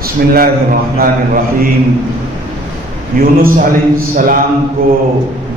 بسم اللہ الرحمن الرحیم۔ یونس علیہ السلام کو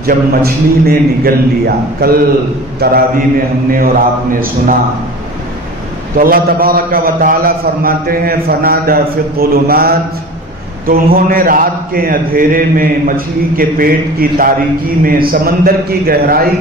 جب مچھلی نے نگل لیا، کل تراویح میں ہم نے اور آپ نے سنا، تو اللہ تبارک و تعالی فرماتے ہیں فنادى في الظلمات، تو انہوں نے رات کے اندھیرے میں، مچھلی کے پیٹ کی تاریکی میں، سمندر کی گہرائی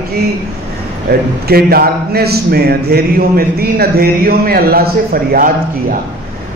کے ڈارکنس میں، اندھیریوں میں، 3 اندھیریوں میں اللہ سے فریاد کیا،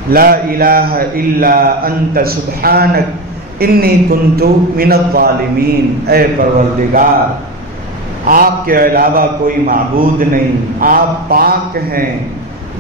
لا الہ الا انت سبحانک انی کنت من الظالمین، اے پروردگار آپ کے علاوہ کوئی معبود نہیں، آپ پاک ہیں،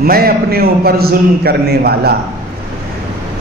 میں اپنے اوپر ظلم کرنے والا۔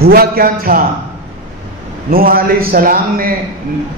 ہوا کیا تھا؟ نوح علیہ السلام نے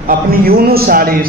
اپنی یونس علیہ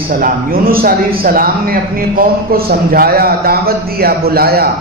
السلام نے اپنی قوم کو سمجھایا، دعوت دیا، بلایا،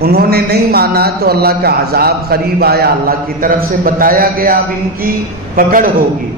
انہوں نے نہیں مانا تو اللہ کا عذاب قریب آیا، اللہ کی طرف سے بتایا گیا اب ان کی پکڑ ہوگی۔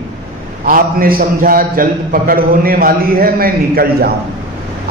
آپ نے سمجھا جلد پکڑ ہونے والی ہے، میں نکل جاؤں،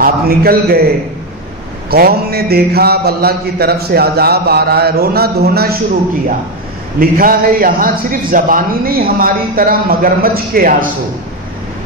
آپ نکل گئے۔ قوم نے دیکھا اب اللہ کی طرف سے عذاب آ رہا ہے، رونا دھونا شروع کیا۔ لکھا ہے یہاں صرف زبانی نہیں، ہماری طرح مگرمچھ کے آنسو،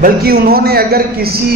بلکہ انہوں نے اگر کسی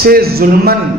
سے ظلمن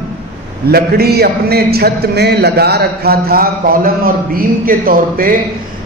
لکڑی اپنے چھت میں لگا رکھا تھا کالم اور بیم کے طور پہ،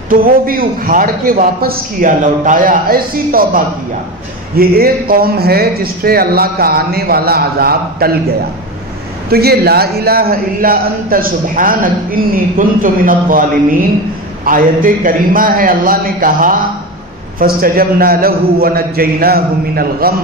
تو وہ بھی اکھاڑ کے واپس کیا، لوٹایا، ایسی توبہ کیا۔ یہ ایک قوم ہے جس پہ اللہ کا آنے والا عذاب ٹل گیا۔ تو یہ لا الہ الا انت سبحانک انی کنت من الظالمین آیت کریمہ ہے۔ اللہ نے کہا فاستجبنا له ونجیناہ من الغم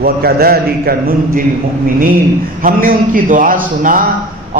وَكَذَلِكَ نُنْجِي الْمُؤْمِنِينَ، ہم نے ان کی دعا سنا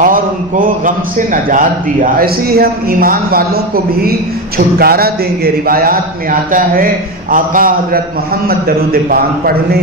اور ان کو غم سے نجات دیا، ایسے ہی ہم ایمان والوں کو بھی چھٹکارا دیں گے۔ روایات میں آتا ہے آقا حضرت محمد درود پاک پڑھنے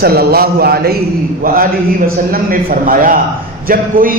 صلی اللہ علیہ وآلہ وسلم نے فرمایا، جب کوئی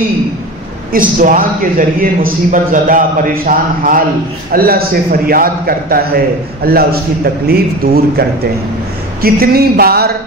اس دعا کے ذریعے مصیبت زدہ، پریشان حال اللہ سے فریاد کرتا ہے، اللہ اس کی تکلیف دور کرتے ہیں۔ کتنی بار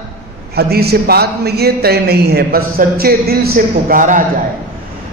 حدیث پاک میں یہ طے نہیں ہے، بس سچے دل سے پکارا جائے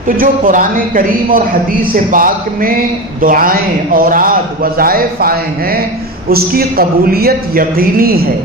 تو جو قرآن کریم اور حدیث پاک میں دعائیں، اوراد، وظائف آئے ہیں اس کی قبولیت یقینی ہے۔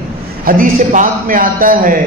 حدیث پاک میں آتا ہے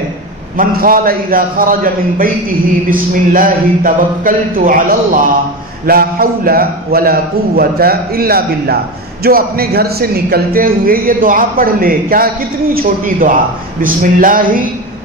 من قال اذا خرج من بیتہ بسم اللہ توکلت علی اللہ لا حول ولا قوة الا باللہ، جو اپنے گھر سے نکلتے ہوئے یہ دعا پڑھ لے، کیا کتنی چھوٹی دعا، بسم اللہ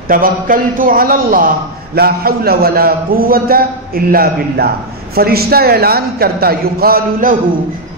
توکلت علی اللہ لا حول ولا قوة الا باللہ، فرشتہ اعلان کرتا یقال لہ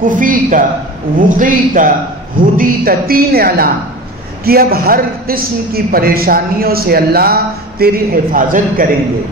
کفیت وقیت ہدیت، 3 اعلان کہ اب ہر قسم کی پریشانیوں سے اللہ تیری حفاظت کریں گے۔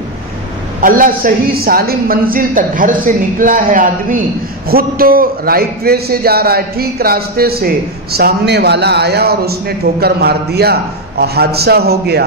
اللہ صحیح سالم منزل تک گھر سے نکلا ہے آدمی، خود تو رائٹ وے سے جا رہا ہے، ٹھیک راستے سے، سامنے والا آیا اور اس نے ٹھوکر مار دیا اور حادثہ ہو گیا،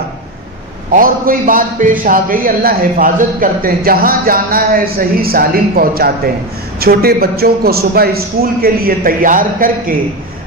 اور کوئی بات پیش آ گئی، اللہ حفاظت کرتے ہیں، جہاں جانا ہے صحیح سالم پہنچاتے ہیں۔ چھوٹے بچوں کو صبح اسکول کے لیے تیار کر کے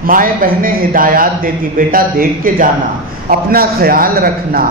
مائیں بہنیں ہدایات دیتی، بیٹا دیکھ کے جانا، اپنا خیال رکھنا۔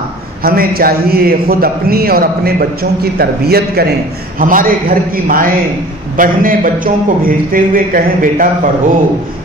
ہمیں چاہیے خود اپنی اور اپنے بچوں کی تربیت کریں۔ ہمارے گھر کی مائیں بہنیں بچوں کو بھیجتے ہوئے کہیں بیٹا پڑھو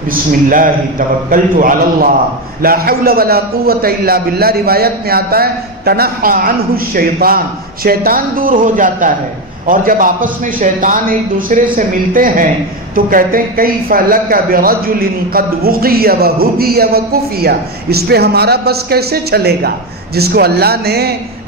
بسم اللہ توکلت علی اللہ لا حول ولا قوة الا باللہ۔ روایت میں آتا ہے تنحى عنہ الشیطان، شیطان دور ہو جاتا ہے۔ اور جب آپس میں شیطان ایک دوسرے سے ملتے ہیں تو کہتے ہیں کیف لک برجل قد وقی وہدی وکفی، اس پہ ہمارا بس کیسے چلے گا جس کو اللہ نے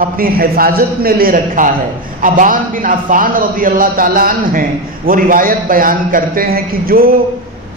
اپنی حفاظت میں لے رکھا ہے۔ ابان بن عفان رضی اللہ تعالیٰ عنہ ہیں، وہ روایت بیان کرتے ہیں کہ جو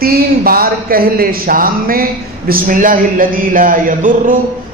3 بار کہہ لے شام میں بسم اللہ الذی لا یضر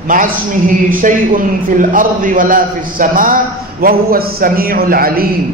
مع اسمہ شیء فی الارض ولا فی السماء وهو السمیع العلیم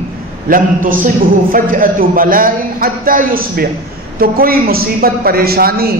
لم تصبہ فجأة بلاء حتی یصبح، تو کوئی مصیبت، پریشانی،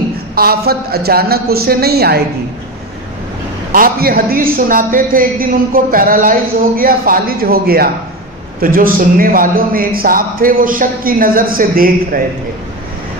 آفت اچانک اسے نہیں آئے گی۔ آپ یہ حدیث سناتے تھے، ایک دن ان کو پیرالائز ہو گیا، فالج ہو گیا، تو جو سننے والوں میں ایک صاحب تھے وہ شک کی نظر سے دیکھ رہے تھے،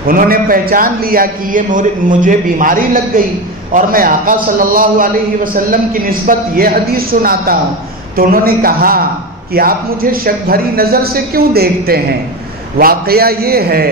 انہوں نے پہچان لیا کہ یہ مجھے بیماری لگ گئی اور میں آقا صلی اللہ علیہ وسلم کی نسبت یہ حدیث سناتا ہوں، تو انہوں نے کہا کہ آپ مجھے شک بھری نظر سے کیوں دیکھتے ہیں؟ واقعہ یہ ہے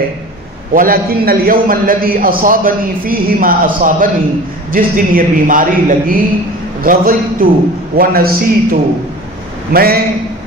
وَلَكِنَّ الْيَوْمَ الَّذِي أَصَابَنِي فِيهِ مَا أَصَابَنِي، جس دن یہ بیماری لگی، غضبت ونسیت، میں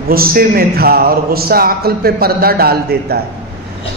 غصے میں تھا، اور غصہ عقل پہ پردہ ڈال دیتا ہے،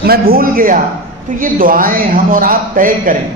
میں بھول گیا۔ تو یہ دعائیں ہم اور آپ طے کریں۔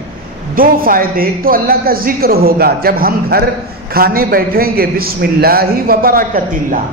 دو فائدے، ایک تو اللہ کا ذکر ہوگا، جب ہم گھر کھانے بیٹھیں گے بسم اللہ و برکت اللہ،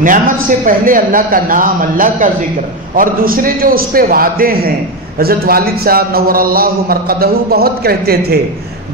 نعمت سے پہلے اللہ کا نام، اللہ کا ذکر، اور دوسرے جو اس پہ وعدے ہیں، حضرت والد صاحب نور اللہ مرقدہ بہت کہتے تھے،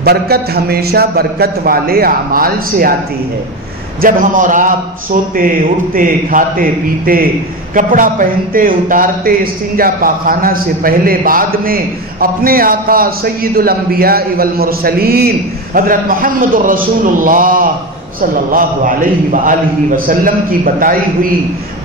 برکت ہمیشہ برکت والے اعمال سے آتی ہے۔ جب ہم اور آپ سوتے اٹھتے کھاتے پیتے کپڑا پہنتے اتارتے استنجا پاخانہ سے پہلے بعد میں اپنے آقا سید الانبیاء والمرسلین حضرت محمد الرسول اللہ صلی اللہ علیہ وآلہ وسلم کی بتائی ہوئی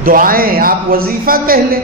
دعائیں آپ وظیفہ کہہ لیں،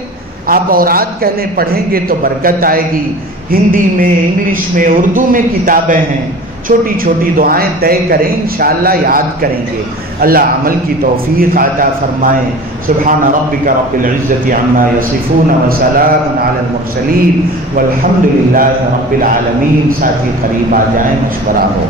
آپ اوراد کہہ لیں، پڑھیں گے تو برکت آئے گی۔ ہندی میں، انگلش میں، اردو میں کتابیں ہیں، چھوٹی چھوٹی دعائیں طے کریں، انشاءاللہ یاد کریں گے۔ اللہ عمل کی توفیق عطا فرمائے۔ سبحان ربک رب العزت عما یصفون وسلام علی المرسلین والحمد للہ رب العالمین۔ ساتھی قریب آ جائیں، مشورہ ہو۔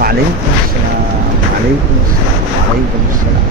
وعلیکم السلام، وعلیکم السلام، وعلیکم السلام۔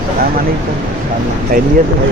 السلام علیکم، خیریت ہے؟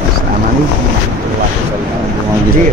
السلام علیکم جی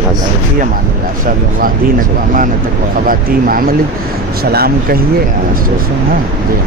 فی امان اللہ، صلی اللہ دینک و امانتک و خواتیم عملک، سلام کہیے سنا جی۔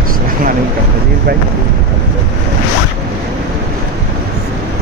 السلام علیکم نذیر بھائی،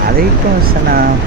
علیکم السلام،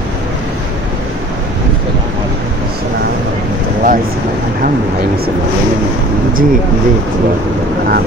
السلام ورحمۃ اللہ، الحمد للہ جی جی ہاں۔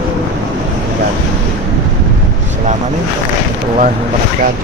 السلام علیکم ورحمۃ اللہ وبرکاتہ۔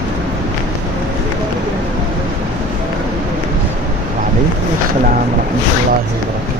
وعلیکم السلام ورحمۃ اللہ وبرکاتہ۔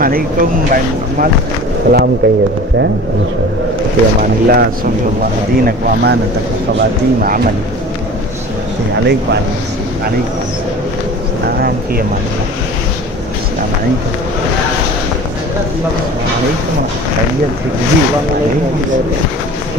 وعلیکم بھائی محمد، سلام کہیے دیتے ہیں فی امان اللہ، صلی اللہ دینک و امانتک و خواتیم عمل۔ علیکم علیکم السلام فی امان اللہ۔ السلام علیکم، وعلیکم خیریت ہے جی،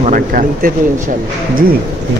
برکات ملتے تو انشاءاللہ جی جی۔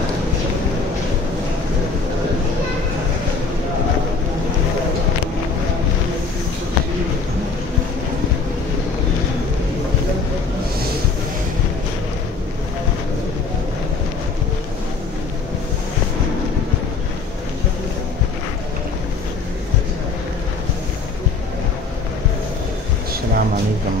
السلام علیکم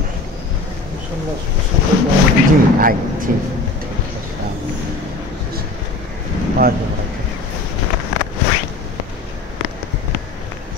جی آئی ٹھیک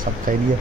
سب خیریت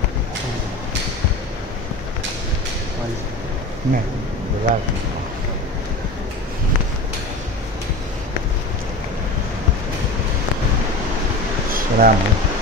نہیں السلام علیکم۔